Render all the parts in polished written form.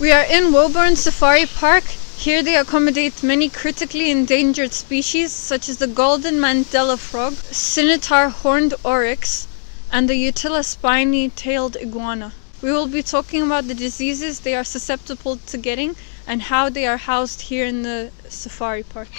We are in Woburn Safari Park. Here they accommodate many critically endangered species such as the golden Mandela frog, scimitar horned oryx, and the Utila spiny-tailed iguana. We will be talking about the diseases they are susceptible to getting and how they are housed here in the safari park.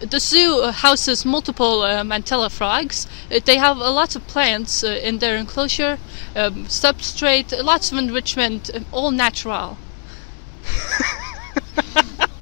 The zoo houses multiple mantella frogs. They have lots of plants in their enclosure, substrate, lots of enrichment, all natural.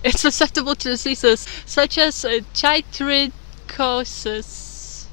It's susceptible to diseases such as chytridicosis,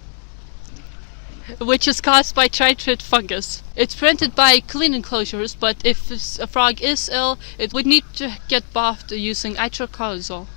which is caused by chytrid fungus. It's prevented by clean enclosures, but if a frog is ill, it would need to get bathed using itraconazole.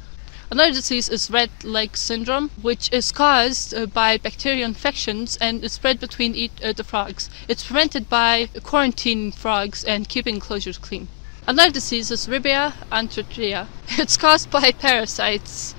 Another disease is red leg syndrome, which is caused by bacterial infections and is spread between the frogs. It's prevented by quarantining frogs and keeping enclosures clean. Another disease is Ribia antratria. It's caused by parasites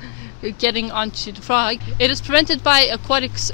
getting onto the frog. It is prevented by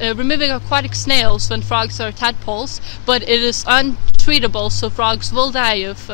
removing aquatic snails when frogs are tadpoles, but it is untreatable, so frogs will die if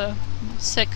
sick.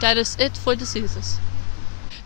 That is it for diseases.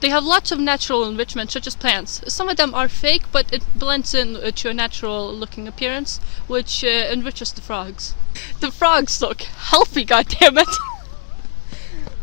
They have lots of natural enrichment, such as plants. Some of them are fake, but it blends in to a natural looking appearance, which enriches the frogs. The frogs look healthy, goddammit!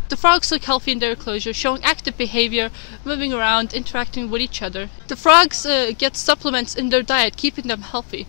The frogs look healthy in their enclosure, showing active behavior, moving around, interacting with each other. The frogs get supplements in their diet, keeping them healthy.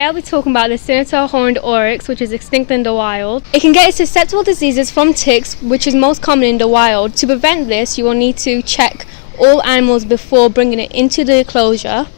I'll be talking about the scimitar horned oryx, which is extinct in the wild. It can get susceptible diseases from ticks, which is most common in the wild. To prevent this, you will need to check all animals before bringing it into the enclosure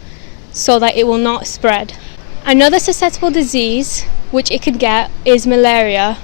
so that it will not spread. Another susceptible disease which it could get is malaria,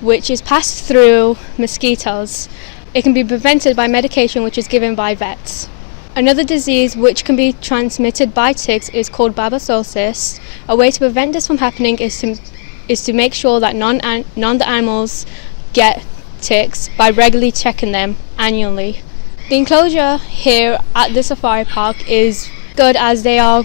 which is passed through mosquitoes. It can be prevented by medication which is given by vets. Another disease which can be transmitted by ticks is called babesiosis. A way to prevent this from happening is to make sure that none of the animals get ticks by regularly checking them annually. The enclosure here at the safari park is good as they are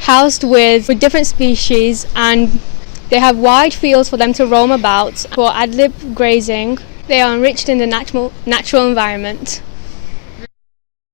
housed with different species and they have wide fields for them to roam about. For ad lib grazing, they are enriched in the natural environment.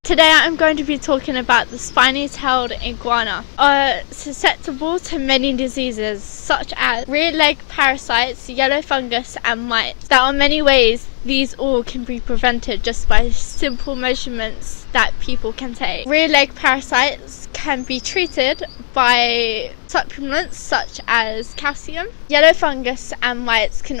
Today I'm going to be talking about the spiny-tailed iguana. Are susceptible to many diseases such as rear leg parasites, yellow fungus and mites. There are many ways these all can be prevented just by simple measurements that people can take. Rear leg parasites can be treated by supplements such as calcium. Yellow fungus and mites can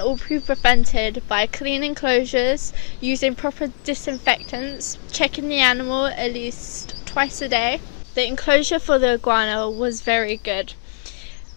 all be prevented by clean enclosures, using proper disinfectants, checking the animal at least twice a day. The enclosure for the iguana was very good.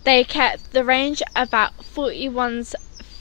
They kept the range about 41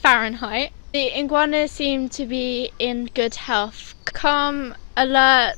Fahrenheit. The iguana seemed to be in good health, calm, alert,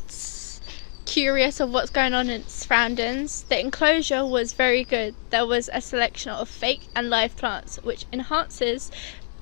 curious of what's going on in its surroundings. The enclosure was very good. There was a selection of fake and live plants which enhances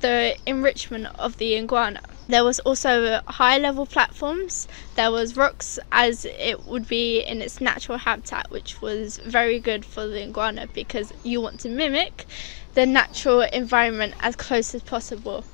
the enrichment of the iguana. There was also high level platforms. There was rocks as it would be in its natural habitat, which was very good for the iguana because you want to mimic the natural environment as close as possible.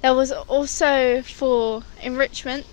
There was also, for enrichment,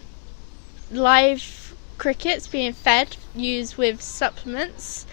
live crickets being fed, used with supplements.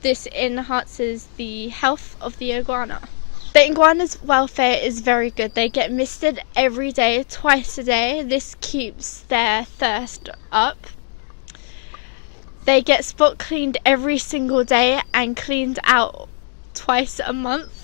This enhances the health of the iguana. The iguana's welfare is very good. They get misted every day, twice a day. This keeps their thirst up. They get spot cleaned every single day and cleaned out twice a month.